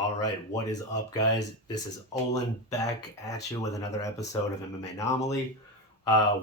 All right, what is up, guys? This is Olin back at you with another episode of MMA Anomaly.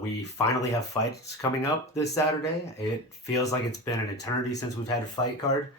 We finally have fights coming up this Saturday. It feels like it's been an eternity since we've had a fight card,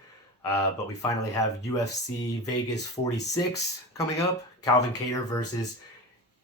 but we finally have UFC Vegas 46 coming up. Calvin Kattar versus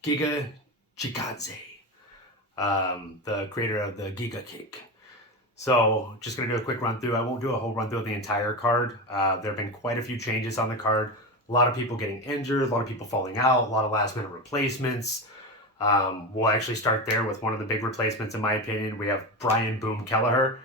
Giga Chikadze, the creator of the Giga Kick. So, just going to do a quick run through. I won't do a whole run through of the entire card. There have been quite a few changes on the card. A lot of people getting injured, a lot of people falling out, a lot of last minute replacements. We'll actually start there with one of the big replacements, in my opinion. We have Brian Boom Kelleher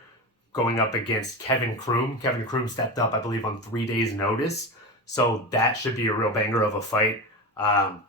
going up against Kevin Kroom. Kevin Kroom stepped up, I believe, on 3 days' notice. So, that should be a real banger of a fight.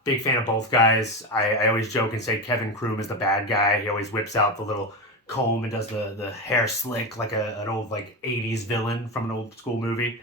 Big fan of both guys. I always joke and say Kevin Kroom is the bad guy. He always whips out the little comb and does the hair slick like an old 80s villain from an old school movie.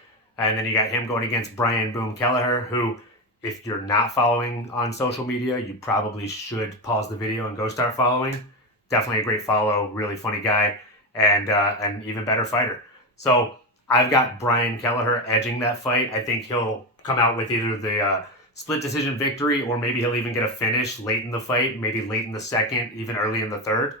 And then you got him going against Brian Boom Kelleher, who, if you're not following on social media, you probably should pause the video and go start following. Definitely a great follow, really funny guy, and an even better fighter. So I've got Brian Kelleher edging that fight. I think he'll come out with either the split decision victory, or maybe he'll even get a finish late in the fight, maybe late in the second, even early in the third.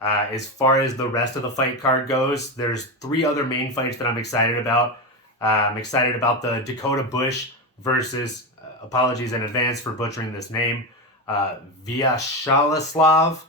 As far as the rest of the fight card goes, there's 3 other main fights that I'm excited about. I'm excited about the Dakota Bush versus, apologies in advance for butchering this name, Vyacheslav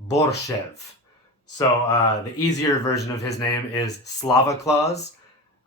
Borshev. So the easier version of his name is Slava Claus.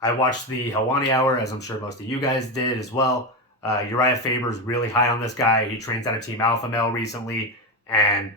I watched the Helwani Hour, as I'm sure most of you guys did as well. Uriah Faber's really high on this guy. He trains out of Team Alpha Male recently, and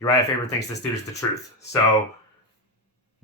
Uriah Faber thinks this dude is the truth. So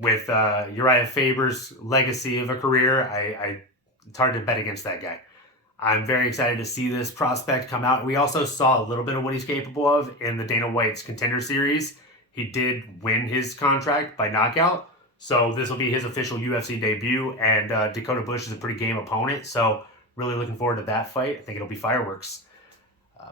with Uriah Faber's legacy of a career, it's hard to bet against that guy. I'm very excited to see this prospect come out. We also saw a little bit of what he's capable of in the Dana White's Contender Series. He did win his contract by knockout, so this will be his official UFC debut, and Dakota Bush is a pretty game opponent, so really looking forward to that fight. I think it'll be fireworks.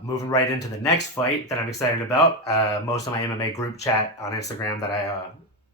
Moving right into the next fight that I'm excited about. Most of my MMA group chat on Instagram that I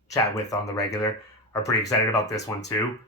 chat with on the regular are pretty excited about this one too.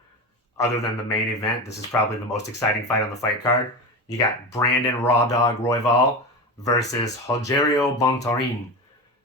Other than the main event, this is probably the most exciting fight on the fight card. You got Brandon Raw Dog Royval versus Rogerio Bontorin.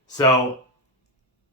So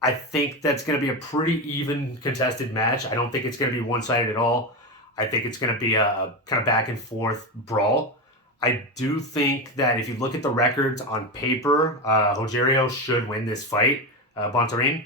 I think that's going to be a pretty even contested match. I don't think it's going to be one-sided at all. I think it's going to be a kind of back and forth brawl. I do think that if you look at the records on paper, Rogerio should win this fight, Bontorin.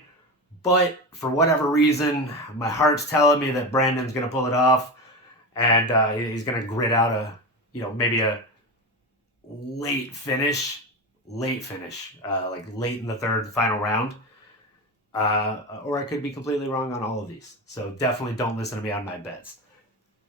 But for whatever reason, my heart's telling me that Brandon's going to pull it off, and he's going to grit out maybe a late finish, like late in the third, final round. Or I could be completely wrong on all of these. So definitely don't listen to me on my bets.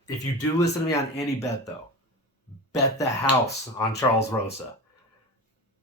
If you do listen to me on any bet, though, bet the house on Charles Rosa.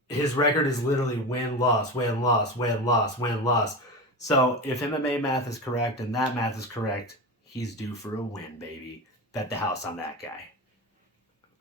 His record is literally win, loss, win, loss, win, loss, win, loss. So if MMA math is correct and that math is correct, he's due for a win, baby. Bet the house on that guy.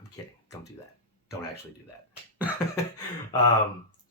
I'm kidding. Don't do that. Don't actually do that.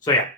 So yeah,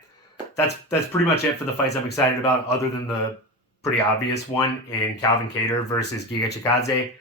that's pretty much it for the fights I'm excited about, other than the pretty obvious one in Calvin Kattar versus Giga Chikadze.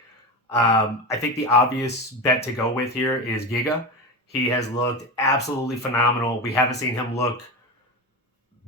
I think the obvious bet to go with here is Giga. He has looked absolutely phenomenal. We haven't seen him look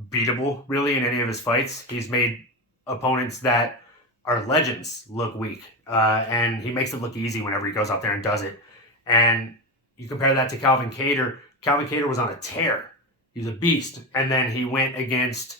beatable, really, in any of his fights. He's made opponents that are legends look weak, and he makes it look easy whenever he goes out there and does it. And you compare that to Calvin Kattar. Calvin Kattar was on a tear. He's a beast. And then he went against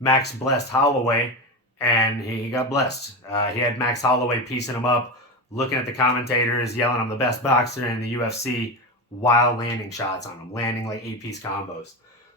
Max Blessed Holloway, and he got blessed. He had Max Holloway piecing him up, looking at the commentators, yelling, "I'm the best boxer in the UFC," while landing shots on him, landing like 8-piece combos.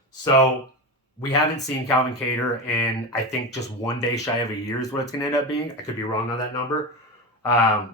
So we haven't seen Calvin Kattar in, I think, just 1 day shy of a year is what it's going to end up being. I could be wrong on that number. But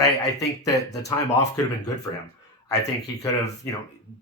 I think that the time off could have been good for him. I think he could have,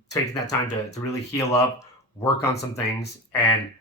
taken that time to really heal up, work on some things. And,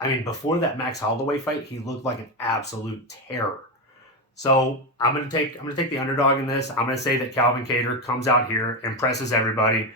I mean, before that Max Holloway fight, he looked like an absolute terror. So I'm gonna take the underdog in this. I'm gonna say that Calvin Kattar comes out here, impresses everybody,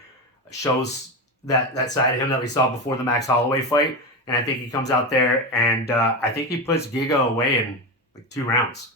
shows that side of him that we saw before the Max Holloway fight, and I think he comes out there and I think he puts Giga away in like 2 rounds.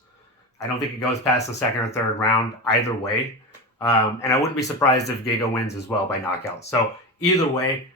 I don't think it goes past the second or third round either way. And I wouldn't be surprised if Giga wins as well by knockout. So either way,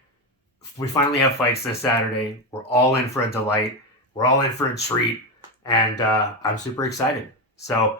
we finally have fights this Saturday. We're all in for a delight. We're all in for a treat. And I'm super excited. So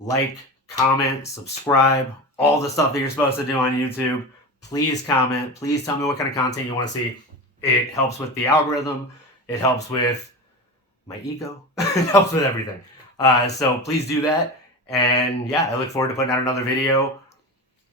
like, comment, subscribe, all the stuff that you're supposed to do on YouTube. Please comment. Please tell me what kind of content you want to see. It helps with the algorithm. It helps with my ego. It helps with everything. So please do that. And yeah, I look forward to putting out another video.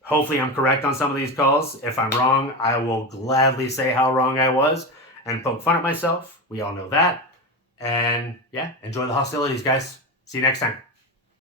Hopefully I'm correct on some of these calls. If I'm wrong, I will gladly say how wrong I was and poke fun at myself. We all know that. And yeah, enjoy the hostilities, guys. See you next time.